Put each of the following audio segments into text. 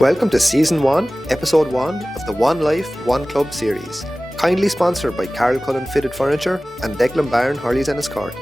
Welcome to Season 1, Episode 1 of the One Life, One Club series, kindly sponsored by Carl Cullen Fitted Furniture and Declan Barron Hurleys Enniscorthy.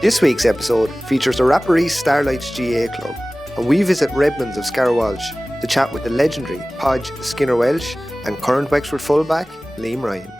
This week's episode features the Rapparees Starlights GA Club, and we visit Redmonds of Scarrowalsh to chat with the legendary Podge Skinner Welsh and current Wexford fullback Liam Ryan.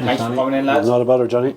Thanks for coming in, lads. Not a bother, Johnny.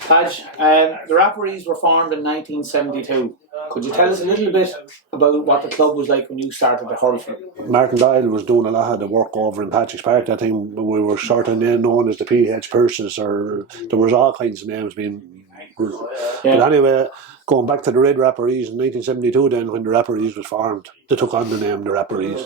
Podge, the Rapparees were formed in 1972. Could you tell us a little bit about what the club was like when you started to hurl for them? Martin Doyle was doing a lot of the work over in Patrick's Park that time. We were sort of known as the PH Purses, or there was all kinds of names being. But anyway, going back to the Red Rapparees in 1972, then when the Rapparees was formed, they took on the name the Rapparees.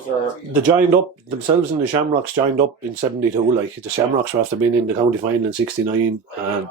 They joined up themselves, and the Shamrocks joined up in 72. Like the Shamrocks were after being in the county final in 69, and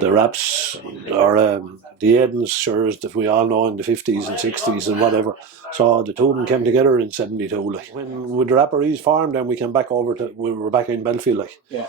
the Raps or the Aidens, sure as we all know, in the 50s and 60s and whatever. So the two of them came together in 72. Like when with the Rapparees formed, then we came back over to we were back in Belfield, like. Yeah.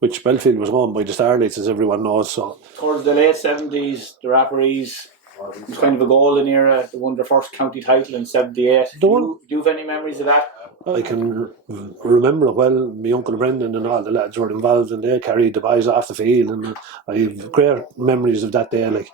Which Belfield was owned by the Starlights, as everyone knows. So towards the late 70s, the Rapparees, it was kind of a golden era. They won their first county title in 78. Do you have any memories of that? I can remember it well. My uncle Brendan and all the lads were involved, and they carried the boys off the field, and I have great memories of that day. Like,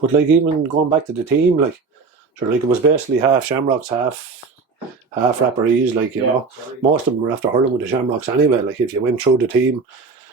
but like even going back to the team, like, sure, like it was basically half Shamrocks, half Rapparees. Like you know, most of them were after hurling with the Shamrocks anyway. Like if you went through the team.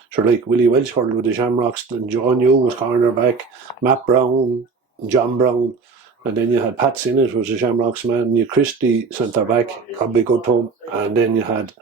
Sure, like Willie Welch hurled with the Shamrocks, and John New was cornerback, Matt Brown, John Brown, and then you had Pat Sinnott, who was a Shamrocks man, you Christie centre back, probably good to him, and then you had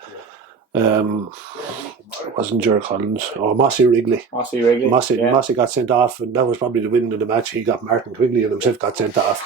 wasn't Jerry Collins or Mossy Wrigley. Mossy got sent off, and that was probably the win of the match. He got Martin Quigley and himself got sent off.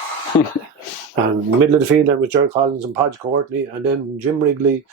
And in the middle of the field then was Jerry Collins and Podge Courtney, and then Jim Wrigley,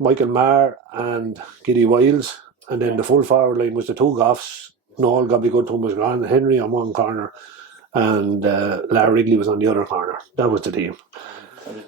Michael Marr and Giddy Wiles. And then the full forward line was the two Goffs. Noel Gobby Goodham was gone, Henry on one corner, and Larry Wrigley was on the other corner. That was the team.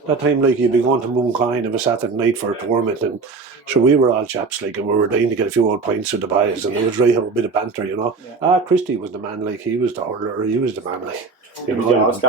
That time, like, you'd be going to Mooncoin of a Saturday night for a tournament, and so we were all chaps, like, and we were dying to get a few old pints with the boys, and it was right, have a bit of banter, you know. Yeah. Christie was the man, like, he was the hurler, he was the man, like. He was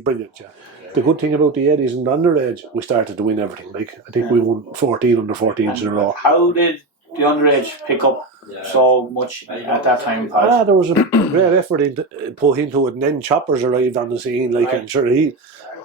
brilliant, yeah. The good thing about the 80s and the underage, we started to win everything. Like, I think we won 14 under 14s in a row. How did the underage pick up so much at that time, Podge? There was a great effort put into it, and then Choppers arrived on the scene, like, and sure he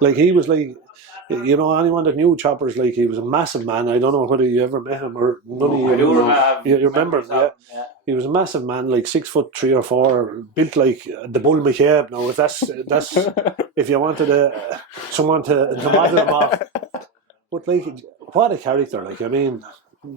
was like, you know, anyone that knew Choppers, like, he was a massive man. I don't know whether you ever met him or none of you. You remember him, yeah. He was a massive man, like 6'3" or 4", built like the Bull McCabe. Now, if that's if you wanted someone to model him off, but like, what a character! Like, I mean,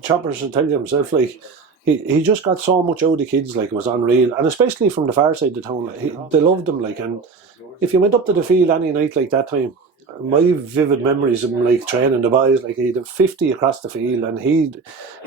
Choppers will tell you himself, like, he just got so much out of the kids, like, it was unreal, and especially from the far side of the town, like, they loved him, like, and if you went up to the field any night like that time, my vivid memories of him, like, training the boys, like, he'd have 50 across the field, and he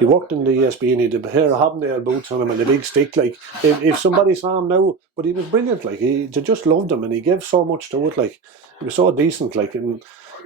worked in the ESB, and he'd have a pair of hobnail boots on him and a big stick, like, if somebody saw him now, but he was brilliant, like, they just loved him, and he gave so much to it, like, he was so decent, like, and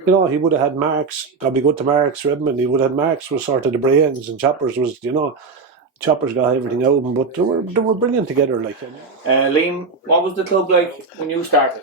you know, he would have had Marks, that'd be good to Marks Redmond, he would have had Marks was sort of the brains, and Choppers was, you know, Choppers got everything out of them, but they were brilliant together, like. Liam, what was the club like when you started?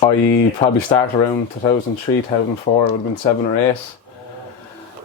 I probably started around 2003, 2004, it would have been 7 or 8.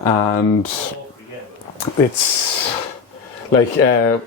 And it's like, I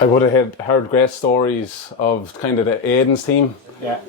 would have heard great stories of kind of the Aidens team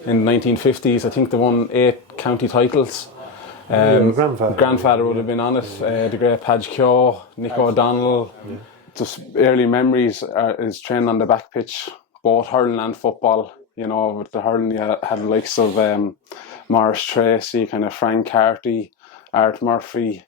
in the 1950s. I think they won 8 county titles. Grandfather would have been on it, the great Podge Keogh, Nico O'Donnell. Just early memories is training on the back pitch, both hurling and football. You know, with the hurling, you had the likes of Morris Tracy, kind of Frank Carty, Art Murphy,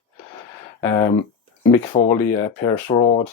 Mick Foley, Pierce Road,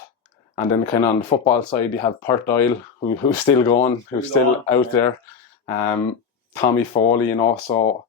and then kind of on the football side, you have Pert Doyle, who's still going, who's still out there, Tommy Foley, you know. So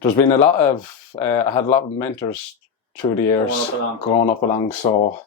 there's been a lot of, I had a lot of mentors through the years growing up along. So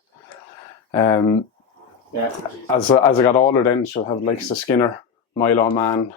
as I got older, then she'll have likes of Skinner, Milo Man,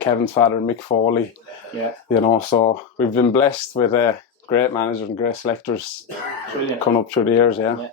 Kevin's father, Mick Foley. Yeah. You know, so we've been blessed with great managers and great selectors coming up through the years, yeah.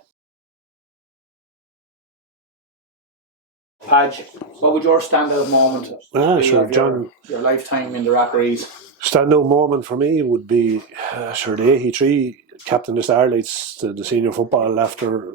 Padge, what would your standout moment be Sure, of John. your lifetime in the Rapparees? Standout moment for me would be the 83 captain the Starlights to the senior football after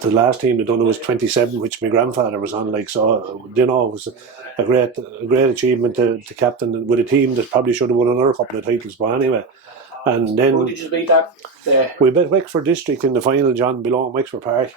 the last team they done it was 27, which my grandfather was on. Like, so it was a great achievement to captain with a team that probably should have won another couple of titles. But anyway, and then who did you beat that? We beat Wexford District in the final, John, below Wexford Park.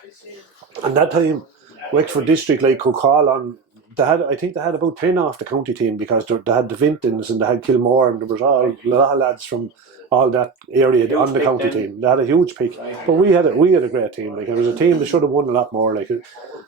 And that time, Wexford District could call on. I think they had about 10 off the county team because they had the Vintons and they had Kilmore and there was a lot of lads from all that area on the county team. They had a huge pick, but we had a great team. It was a team that should have won a lot more. A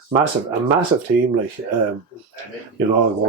massive team. Going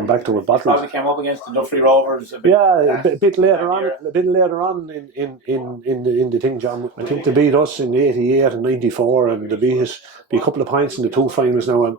back to a battle. Probably came up against the Duffy Rovers. A bit later on in the thing, John. I think they beat us in '88 and '94, and they beat us by a couple of points in the two finals now. And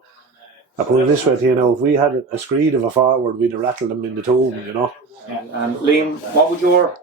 I put it this way, if we had a screed of a forward, we'd have rattled them in the two. Yeah. And Liam, what would your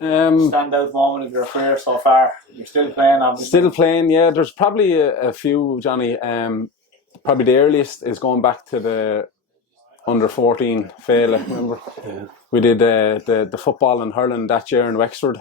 standout moment of your career so far? You're still playing, obviously. Still playing, yeah. There's probably a few, Johnny. Probably the earliest is going back to the under 14 Fela. Remember, we did the football and hurling that year in Wexford.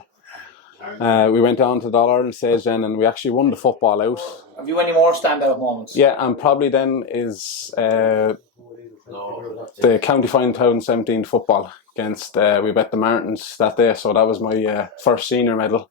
We went down to the All-Ireland stage then, and we actually won the football out. Have you any more standout moments? Yeah, and probably then is the county final 2017 football against we bet the Martins that day, so that was my first senior medal.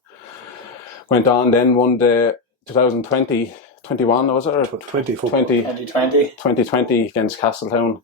Went on then, won the 2020 21 was it, or 2020 against Castletown,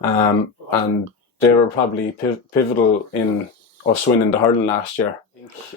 and they were probably pivotal in us winning the hurling last year.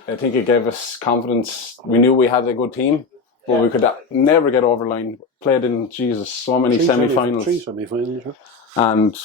I think it gave us confidence. We knew we had a good team, but we could never get over the line. Played in so many semi-finals, and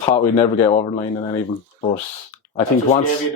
thought we'd never get over the line in any of them. But I think once you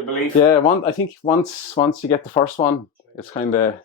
get the first one, it's kind of, I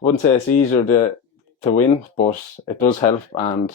wouldn't say it's easier to win, but it does help. And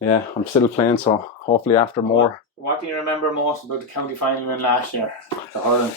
yeah, I'm still playing, so hopefully after more. What do you remember most about the county final win last year, the hurling?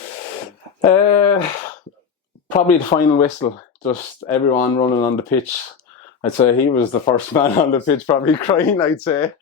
Probably the final whistle. Just everyone running on the pitch. I'd say he was the first man on the pitch, probably crying, I'd say.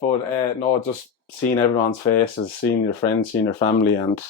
But no, just seeing everyone's faces, seeing your friends, seeing your family, and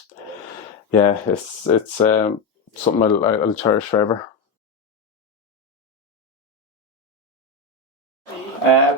yeah, it's something I'll cherish forever.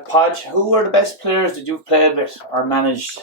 Podge, who were the best players that you've played with or managed?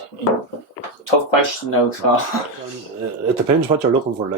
Tough question now. So. It depends what you're looking for.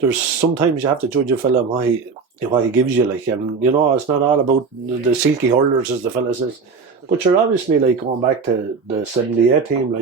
There's sometimes you have to judge a fella what he gives you. And it's not all about the silky hurlers, as the fella says. But you're obviously going back to the '78 team,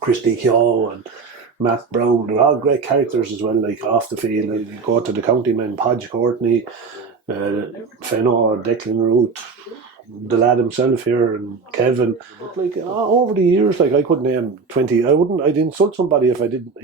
Christy Keogh and Matt Brown. They're all great characters as well. Off the field, you go to the county men, Podge Courtney. Fenor, Declan Root, the lad himself here, and Kevin. But over the years, I couldn't name 20. I'd insult somebody if I didn't.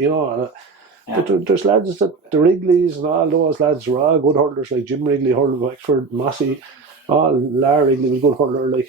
But there's lads that the Wrigleys and all those lads were all good hurlers. Jim Wrigley hurled Wexford, Massey. Lar Wrigley was a good hurler.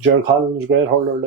Ger Collins, great hurler.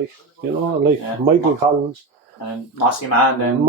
Michael Collins. And Mossy Man then.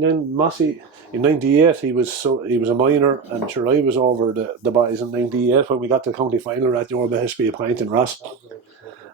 Then Mossy in '98 he was a minor, and sure I was over the boys in '98 when we got to the county final at the Orba Hesby Point in Ross.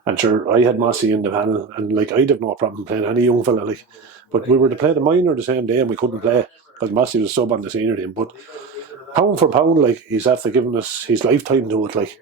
And sure I had Mossy in the panel, and I'd have no problem playing any young fella but we were to play the minor the same day and we couldn't play because Mossy was sub on the senior team. But pound for pound, he's after giving us his lifetime to it,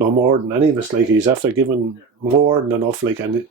no more than any of us. He's after giving more than enough, and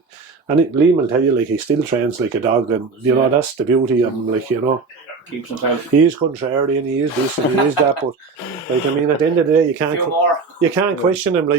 Liam will tell you, he still trains like a dog, and that's the beauty of him. Keeps himself. He is contrarian, he is this and he is that, but at the end of the day, you can't question him.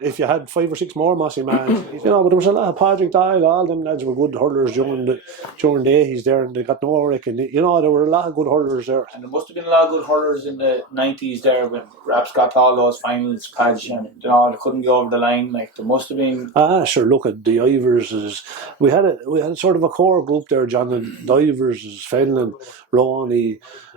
If you had 5 or 6 more Mossy man, but there was a lot of Patrick Dial. All them lads were good hurlers during the 80s there, and they got no reckon. There were a lot of good hurlers there. And there must have been a lot of good hurlers in the 90s there when Raps got all those finals, Padge, and they couldn't go over the line. There must have been. Sure. Look at the Ivers. We had a sort of a core group there, John. And the Ivers is Fenlon, Ronnie,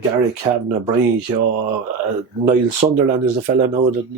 Gary Kavanagh, Brian Shaw, Niall Sunderland is the fella now that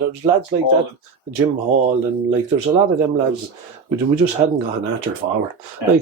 there's lads like Hall. That, Jim Hall, and there's a lot of them lads. We just hadn't got an actor forward.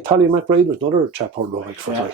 Tolly McBride was another chap hurled over John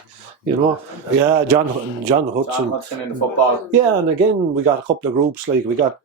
Hudson. John Hudson in the football. Yeah, and again we got a couple of groups we got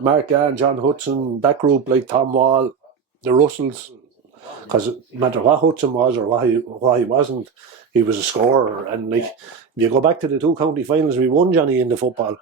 Mark Gann, John Hudson, that group like Tom Wall, the Russells. Because no matter what Hudson was or what he wasn't, he was a scorer. And like, if you go back to the 2 county finals, we won, Johnny, in the football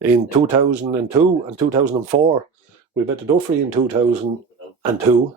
in 2002 and 2004. We beat the Duffrey in 2002,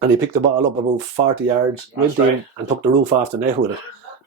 and he picked the ball up about 40 yards, went in and took the roof off the net with it,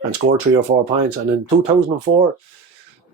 and scored 3 or 4 points. And in 2004,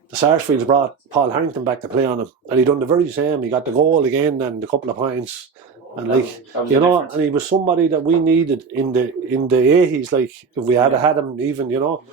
the Sarsfields brought Paul Harrington back to play on him, and he done the very same. He got the goal again and a couple of points. And like, you know, and he was somebody that we needed in the 80s. Like, if we had had him, even, you know.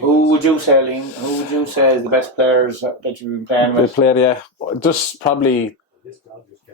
Who would you say, Liam? Who would you say is the best players that you've been playing with? They played, yeah. Just probably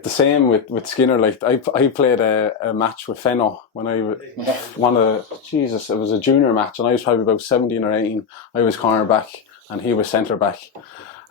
the same with Skinner. Like, I played a match with Fenno when I it was a junior match, and I was probably about 17 or 18. I was cornerback and he was centre back,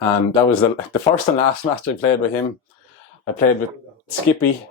and that was the first and last match I played with him. I played with Skippy.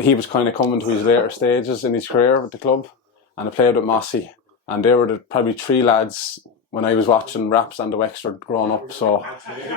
He was kind of coming to his later stages in his career with the club, and I played with Mossy, and they were probably 3 lads when I was watching Raps and the Wexford growing up, so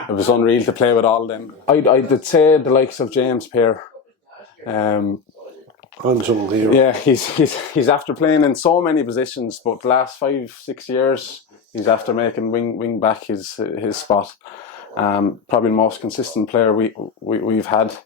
it was unreal to play with all of them. I'd say the likes of James Pear. Yeah, he's after playing in so many positions, but the last 5-6 years he's after making wing back his spot. Probably the most consistent player we've had.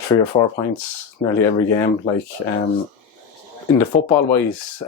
3 or 4 points nearly every game. Like, in the football wise,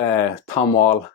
Tom Wall,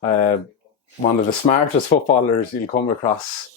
one of the smartest footballers you'll come across.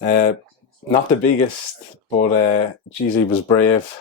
Not the biggest, but he was brave.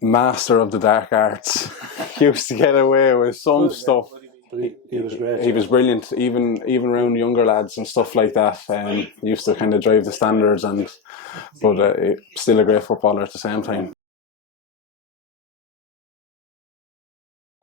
Master of the dark arts. Used to get away with some stuff. He was great. He was brilliant, even around younger lads and stuff like that. He used to kind of drive the standards, but still a great footballer at the same time.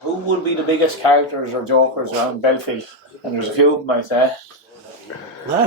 Who would be the biggest characters or jokers around Belfield? And there's a few of them, I'd say.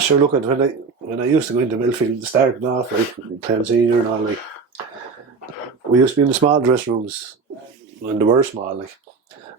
Sure. Look, at when I used to go into Belfield, starting off like playing senior and all, like, we used to be in the small dress rooms, and they were small, like,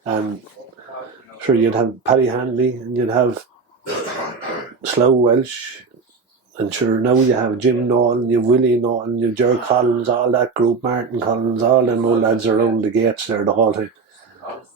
and sure, you'd have Paddy Hanley and you'd have Slough Welsh, and sure, now you have Jim Nolan, you have Willie Nolan, you have Gerard Collins, all that group, Martin Collins, all them old lads around the gates there the whole time.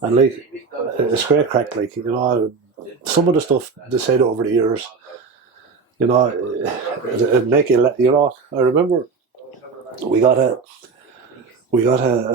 And like, it's great crack, like, you know, some of the stuff they said over the years, you know, it'd make you, you know. I remember we got a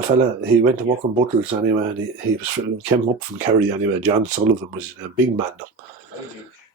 fella, he went to work in Buttles anyway, and he came up from Kerry anyway. John Sullivan was a big man,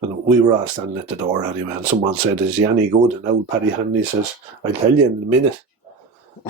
and we were all standing at the door anyway, and someone said, "Is he any good?" And old Paddy Hanley says, "I'll tell you in a minute."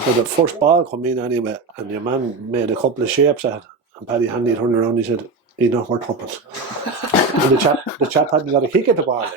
So the first ball come in anyway, and your man made a couple of shapes at it, and Paddy Hanley turned around and he said, "He's not worth tuppence." And the chap hadn't got a kick at the ball.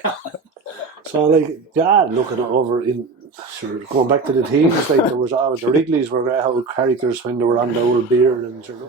So like, yeah, looking over in, sure, going back to the teams, like, there was always the Wrigleys were how characters when they were on the old beard, and sure,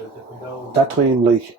that time, like,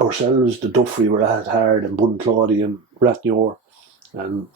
ourselves, the Duffrey were at hard, and Bunclody and Rathneor, and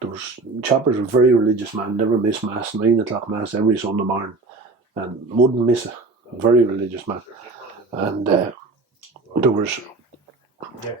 there was Choppers were very religious man, never miss mass, 9 o'clock mass every Sunday morning, and wouldn't miss it. Very religious man, and there was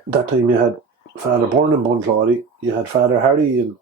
that time you had Father Byrne in Bunclody, you had Father Harry and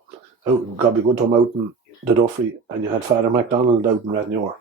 God be good to him out in the Duffrey, and you had Father MacDonald out in Rathneor.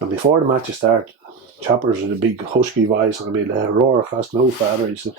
And before the matches start, Choppers with a big husky voice, and I mean, roar across, "No, Father," he said,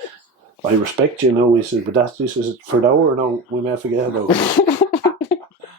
"I respect you now," he said, "but that's this is for the hour now, we may forget about it."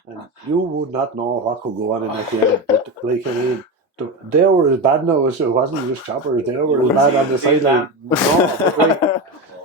And you would not know what could go on in that game, but like, I mean, they were as bad now, so it wasn't just Choppers, they were as bad on the sideline. No, but like,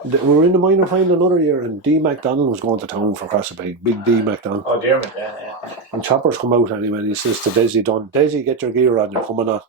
we were in the minor final another year, and D. MacDonald was going to town for Crossabeg, big D. MacDonald. Oh, dear me, yeah. And Choppers come out anyway, and he says to Desi Dunn, "Desi, get your gear on, you're coming on."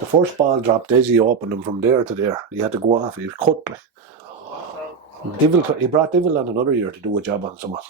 The first ball dropped, Desi opened him from there to there. He had to go off, he was cut. He brought Divil on another year to do a job on someone.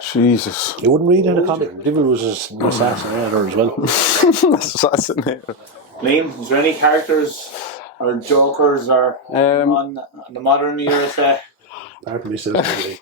Jesus. You wouldn't read in a comic. Divil was an assassinator as well. Assassinator. Liam, is there any characters or jokers or on the modern era, say? Pardon me, Sylvie.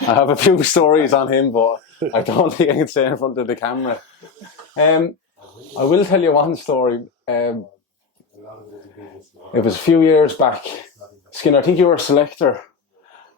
I have a few stories on him, but I don't think I can say in front of the camera. I will tell you one story. It was a few years back. Skinner, I think you were a selector,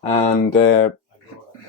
and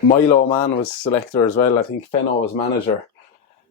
Milo Man was selector as well. I think Fenno was manager.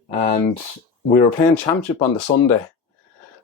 And we were playing championship on the Sunday.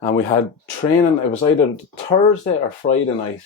And we had training, it was either Thursday or Friday night.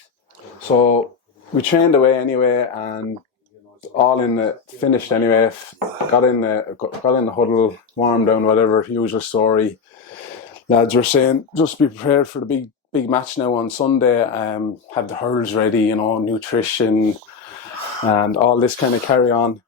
So we trained away anyway, and all in the finished anyway. Got in the huddle, warmed down, whatever, usual story. Lads were saying, just be prepared for the big match now on Sunday. Had the hurls ready, nutrition and all this kind of carry on.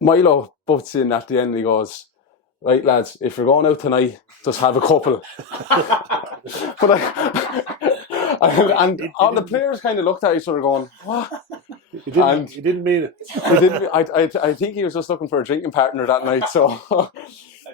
Milo butts in at the end. He goes, right, lads, if you're going out tonight, just have a couple. But and all the players kind of looked at each other going, what? He didn't mean it. I think he was just looking for a drinking partner that night. So,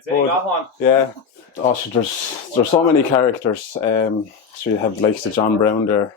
got one. Yeah. Oh, so there's so many characters. So you have like the John Brown there.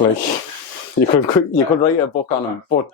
Like you could write a book on him, but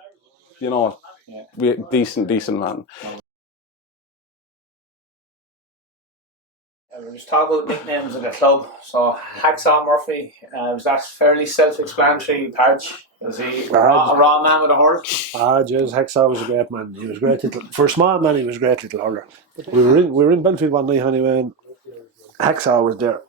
decent man. We're just talking about nicknames of the club. So Hacksaw Murphy, was that fairly self-explanatory? Parch, was he a raw man with a horse? Jeez, Hacksaw was a great man. He was great little, for a small man. He was a great little hurler. We were in Belfield one night anyway, and Hacksaw was there.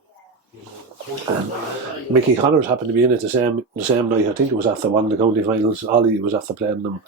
And Mickey Connors happened to be in it the same night. I think it was after one of the county finals. Ollie was after playing them,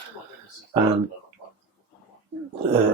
and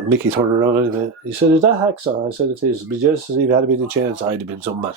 Mickey turned around anyway. He said, "Is that Hacksaw?" I said, "It is." But just as if had been a chance, I'd have been some man.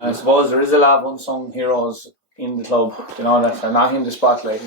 I suppose there is a lot of unsung heroes in the club, that are not in the spotlight.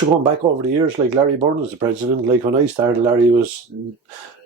Going back over the years, like Larry Byrne was the president. Like when I started, Larry was.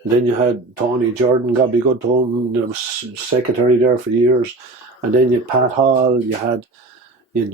Then you had Tony Jordan, God be good to him. There was secretary there for years, and then you had Pat Hall. You had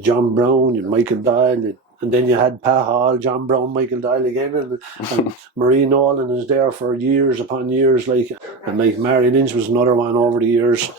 John Brown, you had Michael Dial, and then you had Pat Hall, John Brown, Michael Dial again, and Marie Nolan is there for years upon years, and Mary Lynch was another one over the years.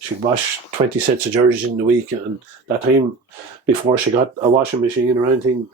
She'd wash 20 sets of jerseys in the week, and that time before she got a washing machine or anything,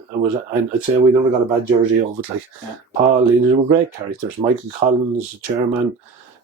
I'd say we never got a bad jersey of it. Paul, they were great characters. Michael Collins, the chairman,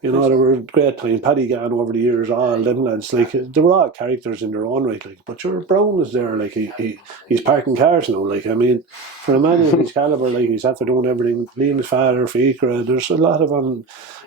they were a great time. Paddy Gann over the years, all them lads, they were all characters in their own right. But Brown is there, he's parking cars now. For a man of his calibre, he's after doing everything. Liam's father, Fikra, there's a lot of them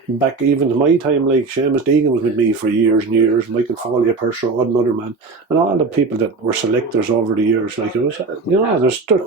back even to my time. Seamus Deegan was with me for years and years. Michael Foley, Pershaw, another man, and all the people that were selectors over the years. It was,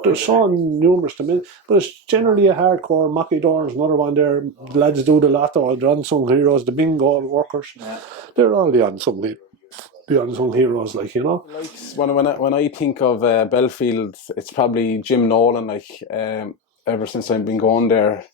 there's so numerous to me, but it's generally a hardcore. Mocky Doran's another one there. The lads do the lotto, the unsung heroes, the bingo workers. Yeah. They're all the unsung heroes, When I think of Belfield, it's probably Jim Nolan. Ever since I've been going there,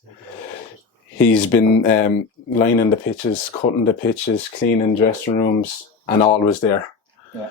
he's been lining the pitches, cutting the pitches, cleaning dressing rooms, and always there. Yeah.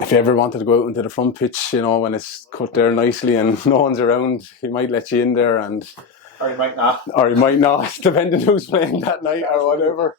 If you ever wanted to go out into the front pitch, when it's cut there nicely and no one's around, he might let you in there, or he might not, depending who's playing that night or whatever.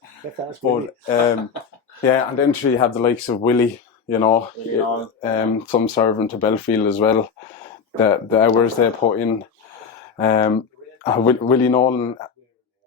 But and then you have the likes of Willie, some servant to Belfield as well. The hours they put in. Willie Nolan,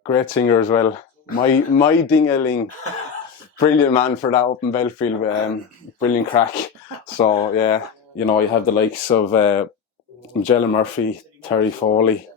great singer as well. My ding-a-ling, brilliant man for that up in Belfield, brilliant crack. So you have the likes of Magellan Murphy, Terry Foley.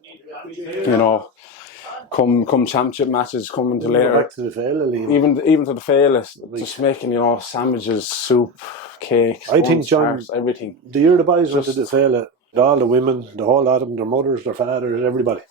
Come championship matches coming to later. Back to the Féile, even to the Féile, just making sandwiches, soup, cakes. I think John, everything. The year the boys went to the Féile, all the women, the whole lot of them, their mothers, their fathers, everybody.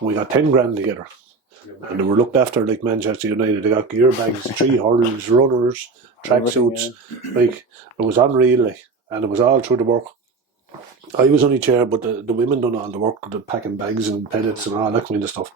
We got 10 grand together, and they were looked after like Manchester United. They got gear bags, 3 hurls, runners, tracksuits. It was unreal, and it was all through the work. I was only chair, but the women done all the work, the packing bags and pellets and all that kind of stuff.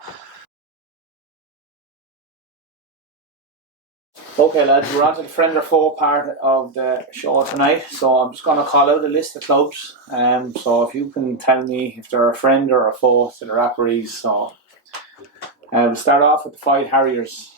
Okay, lads, we're on to the friend or foe part of the show tonight. So I'm just going to call out a list of clubs. So if you can tell me if they're a friend or a foe to the Rapparees. So we'll start off with the Five Harriers.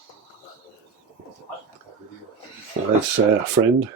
That's friend.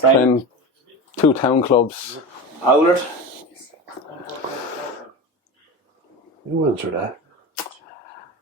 Friend. 2 town clubs. Owlert. You answer that.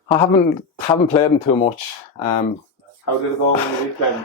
I haven't played them too much. How did it go when you did play them?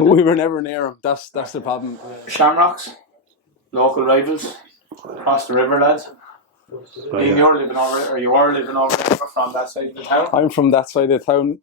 We were never near them. That's the problem. Shamrocks, local rivals, across the river, lads. You're living over, or you were living over there from that side of the town? I'm from that side of town.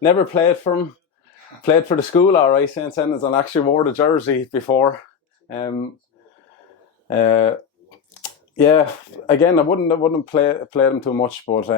Never played for them. Played for the school, all right, St. Sennons, and actually wore the jersey before. Yeah, again, I wouldn't play them too much, but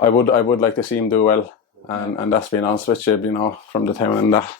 I would like to see him do well, and that's being honest with you, from the town and that.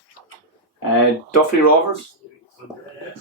Duffy Rovers,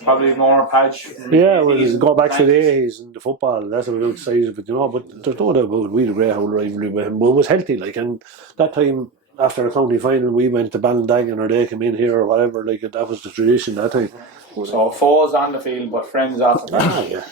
probably more patch. Yeah, well, go back to the 80s and the football, that's about the size of it, but there's no doubt about we had a great whole rivalry with him, but it was healthy, and that time after a county final we went to Ballindagan or they came in here or whatever, that was the tradition that time. So foes on the field but friends off the field.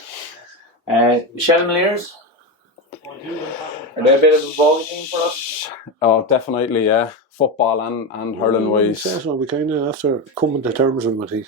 The Shelmaliers, are they a bit of a bogey team for us? Oh, definitely, yeah. Football and hurling wise. So we kind of after coming to terms with them, I think.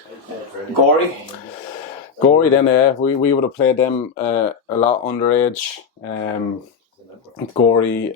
Gory, then, yeah, we would have played them a lot underage. Gory,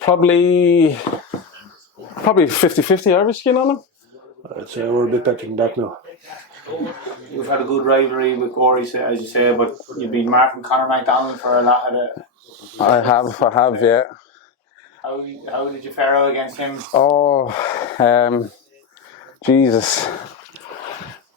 probably 50-50 Irish skin on them. I'd say we're a bit better than that now. You've had a good rivalry with Gory, as you say, but you've been marking Conor McDonald for a lot of the... I have, yeah. How did you fare out against him? Oh, Jesus.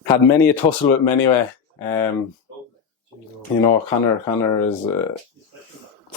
Had many a tussle with him anyway. Conor is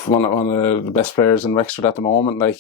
one of the best players in Wexford at the moment, but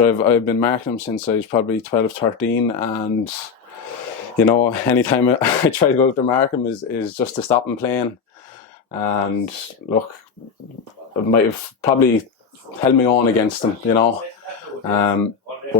I've been marking him since I was probably 12, 13, and anytime I try to go out to mark him is just to stop him playing. And look, it might have probably held me on against him, but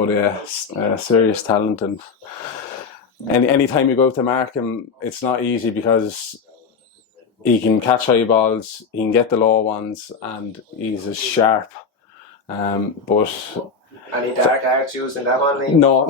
yeah, serious talent, and anytime you go out to mark him, it's not easy because he can catch high balls, he can get the low ones, and he's as sharp. But any dark arts using that one? No.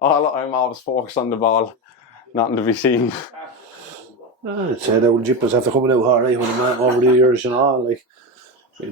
I'm always focused on the ball, nothing to be seen. I'd say the old jippers have to come out hard when a man over the years, He's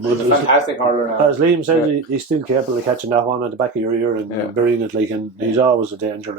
a fantastic hurler now. As Liam said, he's still capable of catching that one at the back of your ear and burying it, and he's always a danger,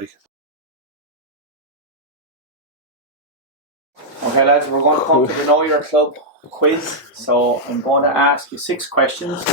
Okay, lads, we're going to come to the Know Your Club quiz. So I'm going to ask you 6 questions.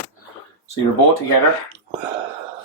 So you're both together.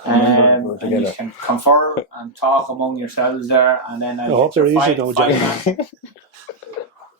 And you can confer and talk among yourselves there. And then I hope they're easy though, Johnny.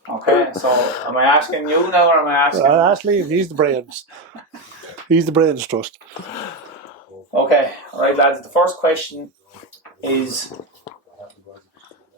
Okay, so am I asking you now or am I asking... Ask Liam, he's the brains. He's the brains trust. Okay, alright lads, the first question is...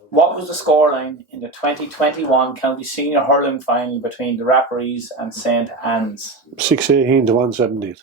What was the scoreline in the 2021 County Senior Hurling Final between the Rapparees and St. Anne's? 6-18 to 1-17.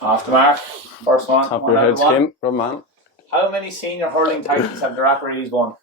Off the mark. First one. Top of your head, Skin. Good man. How many senior hurling titles have the Rapparees won?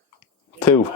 2.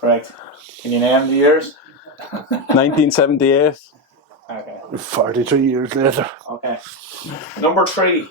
Correct. Can you name the years? 1978. Okay. 43 years later. Okay. Number 3.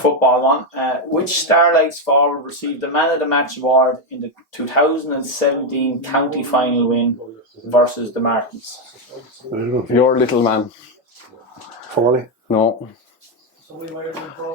Football one. Which Starlights forward received the Man of the Match award in the 2017 county final win versus the Martins? Your little man. Foley? No.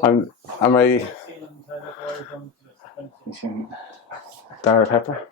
Am I... Dara Pepper?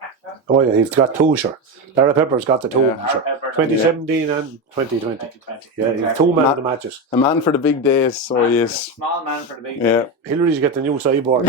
Oh yeah, he's got 2, sure. Dara Pepper's got the 2, sure. 2017 and 2020. Yeah, he's 2 man of the matches. A man for the big days, so he is. Small man for the big days. Yeah. Hillary's got the new sideboard.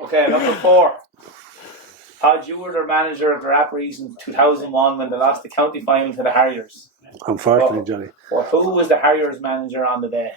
Okay, number 4. Todd, you were the manager of the Rapparees in 2001 when they lost the county final to the Harriers. Unfortunately, Johnny. Well, who was the Harriers manager on the day?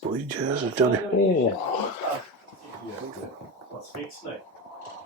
Boy, Jesus, Johnny. Oh.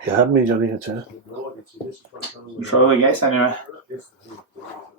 You had me, Johnny, I'd say. You sure I guess anyway?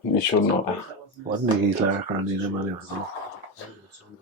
You should know that. Wasn't he Heath Lark or anything anyway, no.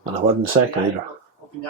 And it wasn't Sack either. Was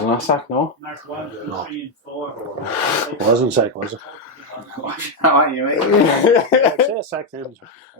it not Sack, no? No. It wasn't Sack, was it? What do you mean? Say Sack then.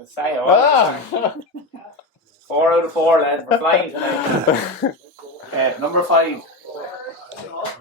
Say it was. 4 out of 4, lads. We're flying tonight. Number 5.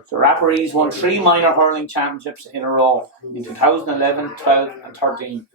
The Rapparees won 3 minor hurling championships in a row in 2011, 12 and 13.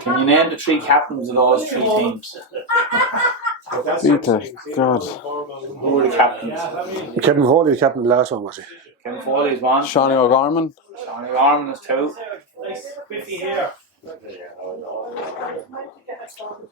Can you name the 3 captains of those 3 teams? Peter, God. Who were the captains? Kevin Foley, captain, the last one, was he? Kevin Foley's 1. Shawnee O'Gorman. Shawnee O'Gorman is 2.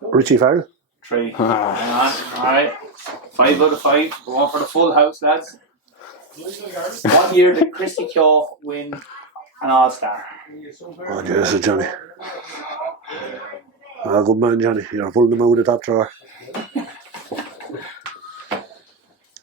Richie Farrell. 3. Hang on. Alright. 5 out of 5. Going for the full house, lads. What year did Christy Keogh win an All-Star? Oh, Jesus, Johnny. Ah, good man, Johnny. You're pulling them out of the top drawer.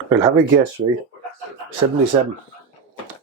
I'll have a guess, right? 77.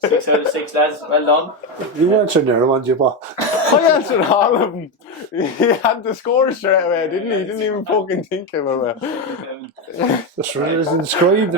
6 out of 6, lads. Well done. You answered there, weren't you, Bob? I answered all of them. He had the score straight away, didn't he? He didn't even fucking think about it. That's right, it's inscribed.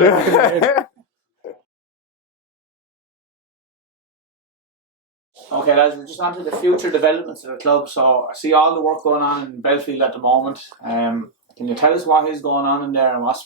Okay, lads, we're just on to the future developments of the club. So I see all the work going on in Belfield at the moment. Can you tell us what is going on in there and what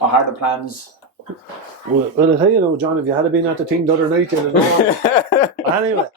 are the plans? Well, I tell you though, John, if you had been at the thing the other night, you'd know. Anyway.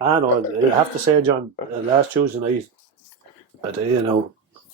I know, I have to say, John, last Tuesday night, it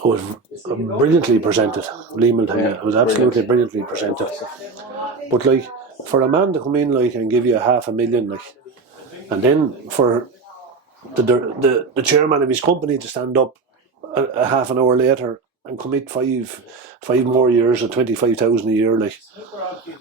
was brilliantly presented. Liam will tell you, it was absolutely brilliantly presented. But like, for a man to come in like and give you $500,000, like, and then for the chairman of his company to stand up a half an hour later and commit five more years at 25,000 a year, like,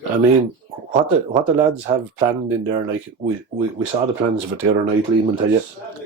I mean, what the lads have planned in there, like, we saw the plans of it the other night. Liam will tell you,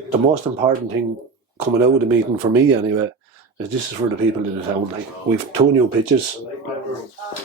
the most important thing coming out of the meeting for me anyway is this is for the people in the town. Like, we've 2 new pitches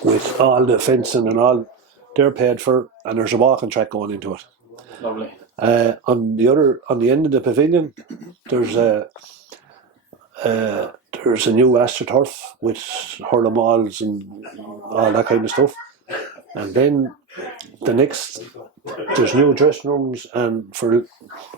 with all the fencing and all. They're paid for, and there's a walking track going into it. Lovely. On the end of the pavilion, there's a new AstroTurf with hurling balls and all that kind of stuff. And then there's new dressing rooms, and for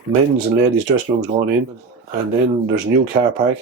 men's and ladies' dressing rooms going in. And then there's a new car park.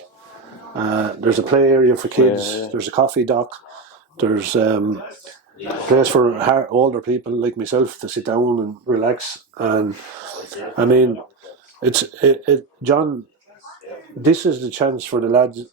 There's a play area for kids. Yeah. There's a coffee dock. There's a place for older people like myself to sit down and relax. And I mean, John, this is the chance for the lads.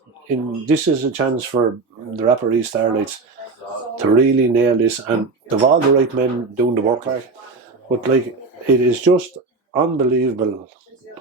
This is a chance for the Rapparees Starlights to really nail this, and they've all the right men doing the work. But like, it is just unbelievable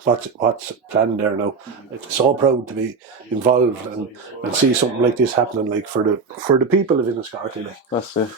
what's planned there now. It's so proud to be involved and see something like this happening, like for the people of Enniscorthy. Like. That's it.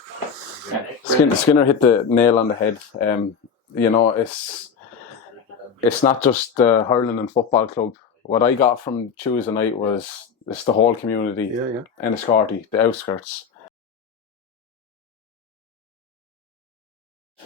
Skinner hit the nail on the head. It's not just the hurling and football club. What I got from Tuesday night was it's the whole community. Yeah. Enniscorthy, the outskirts.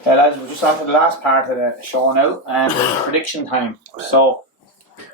Lads, we're just on to the last part of the show now, prediction time. So,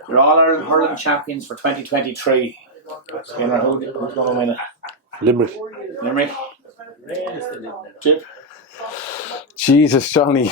you're all Ireland hurling champions for 2023. Skinner, who's going to win it? Limerick. Chip? Jesus, Johnny.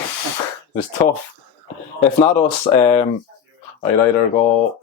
It's tough. If not us, I'd either go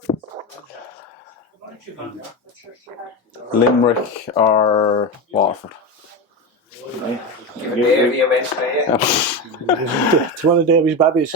Limerick or Waterford. Right. It's one of Davy's babies.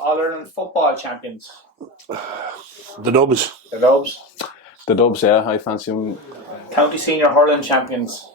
All Ireland football champions. The Dubs. The Dubs, yeah, I fancy them. County senior hurling champions.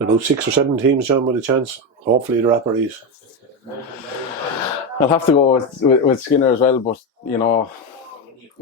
About 6 or 7 teams, John, with a chance. Hopefully the Rapparees. I'll have to go with Skinner as well, but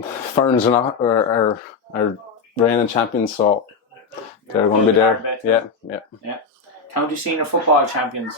Ferns are reigning champions, so they're going to be there. Yeah. County senior football champions.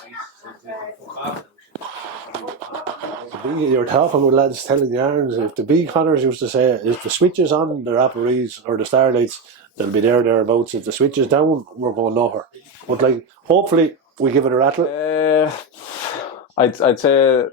You're talking with lads telling yarns. If the big Connors used to say, if the switch is on, the Rapparees or the Starlights, they'll be thereabouts. If the switch is down, we're going nowhere. But like, hopefully we give it a rattle. I'd say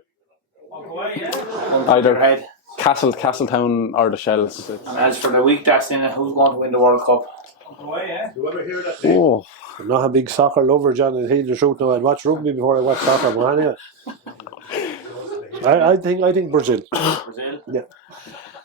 either Castletown or the Shells. And as for the week that's in it, who's going to win the World Cup? Oh, I'm not a big soccer lover, John. I'll tell you the truth now. I'd watch rugby before I watch soccer, but anyway. I think Brazil. Brazil?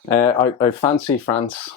I fancy France.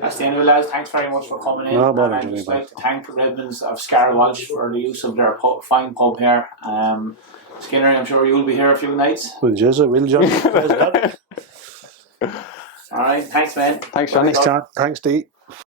That's the end of it, lads. Thanks very much for coming in. And I'd just like to thank the Redmonds of Scar Walsh for the use of their fine pub here. Skinner, I'm sure you'll be here a few nights. Well, Jesus, will John. All right, thanks, man. Thanks, Johnny. Thanks, John. Thanks, Dee.